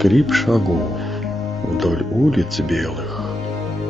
скрип шагов вдоль улиц белых,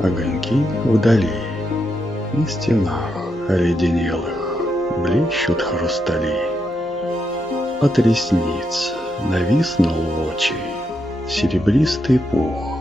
огоньки вдали. На стенах оледенелых блещут хрустали. От ресниц нависнул очи серебристый пух.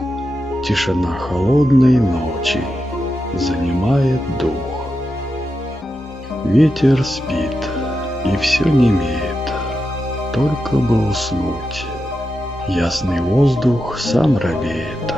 Тишина холодной ночи занимает дух. Ветер спит, и все немеет, только бы уснуть. Ясный воздух сам робеет,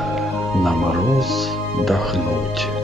на мороз дохнуть.